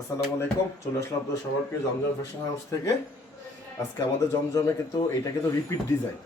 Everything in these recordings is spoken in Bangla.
আসসালামু আলাইকুম। চলে আসলাম আপনাদের সবার প্রিয় জমজম ফ্যাশন হাউস থেকে। আজকে আমাদের জমজমে কিন্তু এটা কিন্তু রিপিট ডিজাইন,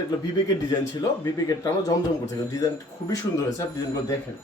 এগুলো বিবেকের ডিজাইন ছিল। বিবেকেরটা আমরা জমজম করছি, ডিজাইন খুবই সুন্দর হয়েছে। আপনি ডিজাইনগুলো দেখেন,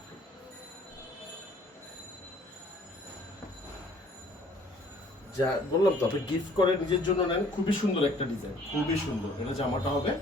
যা বললাম তো, আপনি গিফট করে নিজের জন্য নেন। খুবই সুন্দর একটা ডিজাইন, খুবই সুন্দর। এটা জামাটা হবে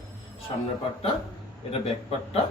সামনের পাটটা, এটা ব্যাক পাটটা,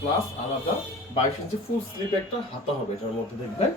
প্লাস আলাদা 22 ইঞ্চি ফুল স্লিভ একটা হাতা হবে এটার মধ্যে, দেখবেন।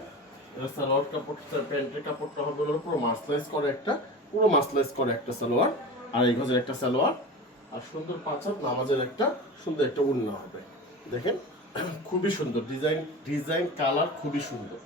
এটা সালোয়ার কাপড়টা, প্যান্টের কাপড়টা হবে হলো পুরো মাসলাইজ করে একটা সালোয়ার, আর এই গজের একটা সালোয়ার, আর সুন্দর পাঁচাত নামাজের একটা সুন্দর একটা ওড়না হবে। দেখেন খুবই সুন্দর ডিজাইন কালার খুবই সুন্দর।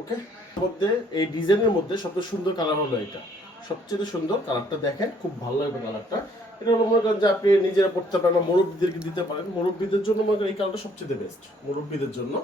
ওকে, মধ্যে এই ডিজাইনের মধ্যে সবচেয়ে সুন্দর কালার হলো এটা, সবচেয়ে সুন্দর কালারটা দেখেন, খুব ভালো লাগবে কালারটা। এটা হলো মনে করেন যে আপনি নিজেরা পড়তে পারেন, মুরব্বীদেরকে দিতে পারেন। মুরব্বীদের জন্য মনে করেন এই কালারটা সবচেয়ে বেস্ট মুরব্বীদের জন্য,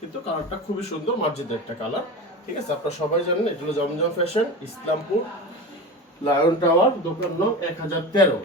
কিন্তু কালারটা খুবই সুন্দর, মার্জিত একটা কালার। ঠিক আছে, আপনারা সবাই জানেন এটা হলো জমজম ফ্যাশন, ইসলামপুর লায়ন টাওয়ার, দোকান নং 1013।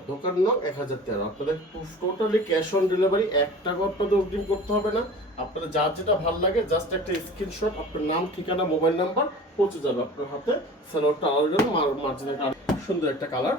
আপনাদের টোটালি ক্যাশ অন ডেলিভারি, 1 টাকা আপনাদের অগ্রিম করতে হবে না। আপনাদের যার যেটা ভালো লাগে জাস্ট একটা স্ক্রিনশট, আপনার নাম, ঠিকানা, মোবাইল নাম্বার পৌঁছে যাবে আপনার হাতে। সালোয়ারটা আলাদা মার্জিনের সুন্দর একটা কালার।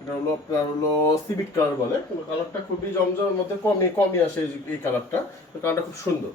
এটা হলো আপনার হলো সিভিক কালার বলে, কিন্তু কালারটা খুবই জমজমের মধ্যে কমই আসে এই কালারটা। কালারটা খুব সুন্দর,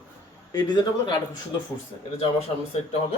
এই ডিজাইনটার মধ্যে কালারটা খুব সুন্দর ফুটছে। এটা জামার সামনের সাইডটা হবে,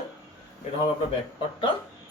এটা হবে আপনার ব্যাক পার্টটা,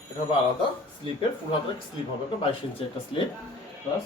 এটা হবে আলাদা স্লিপের, ফুল হাতের স্লিপ হবে আপনার 22 ইঞ্চি একটা স্লিপ, প্লাস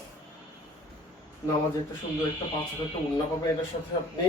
নামাজে একটা সুন্দর একটা 5 হাজার একটা ওড়না পাবেন এটার সাথে আপনি।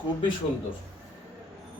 খুবই সুন্দর,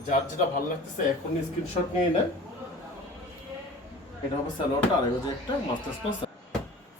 যার যেটা ভালো লাগতেছে এখন স্ক্রিনশট নিয়ে নেন। এটা হবে সালোয়ারটা, আর হচ্ছে একটা মাস্টার্স প্লাস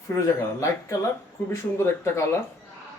ফিরোজা কালার, লাইট কালার, খুবই সুন্দর একটা কালার।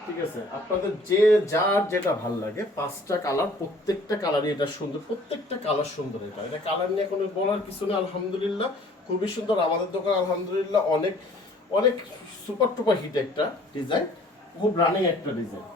ঠিক আছে, আপনাদের যার যেটা ভালো লাগে, 5টা কালার, প্রত্যেকটা কালারই এটা সুন্দর, প্রত্যেকটা কালার সুন্দর। এটা কালার নিয়ে কোনো বলার কিছু নেই। আলহামদুলিল্লাহ খুবই সুন্দর। আমাদের দোকান আলহামদুলিল্লাহ অনেক অনেক সুপার টুপার হিট একটা ডিজাইন, খুব রানিং একটা ডিজাইন।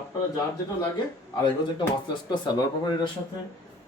আপনারা যার যেটা লাগে। আর এগুলো একটা মাস্টার্সটা সালোয়ার পাবেন এটার সাথে,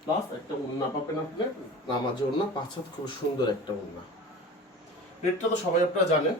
প্লাস একটা ওড়না পাবেন আপনি, নামাজে ওড়না 5 হাত, খুব সুন্দর একটা ওড়না। রেটটা তো সবাই আপনারা জানেন,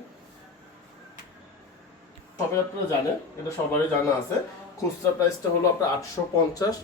এটা সবারই জানা আছে। খুচরা প্রাইসটা হলো আপনার 850,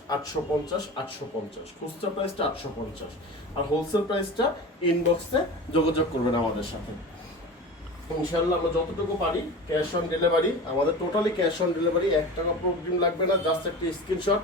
খুচরা প্রাইসটা 850, আর হোলসেল প্রাইসটা ইনবক্সে যোগাযোগ করবেন আমাদের সাথে। ইনশাআল্লাহ আমরা যতটুকু পারি ক্যাশ অন ডেলিভারি, আমাদের টোটালি ক্যাশ অন ডেলিভারি, 1 টাকা অগ্রিম লাগবে না। জাস্ট একটা স্ক্রিনশট,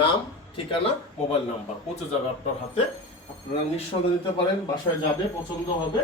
নাম, ঠিকানা, মোবাইল নাম্বার পৌঁছে যাবে আপনার হাতে। আপনারা নিঃসন্দেহে নিতে পারেন, বাসায় যাবে, পছন্দ হবে,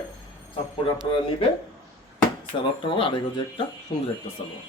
তারপরে আপনারা নেবেন। সালোয়ারটা হবে আড়াই গজে একটা সুন্দর একটা সালোয়ার।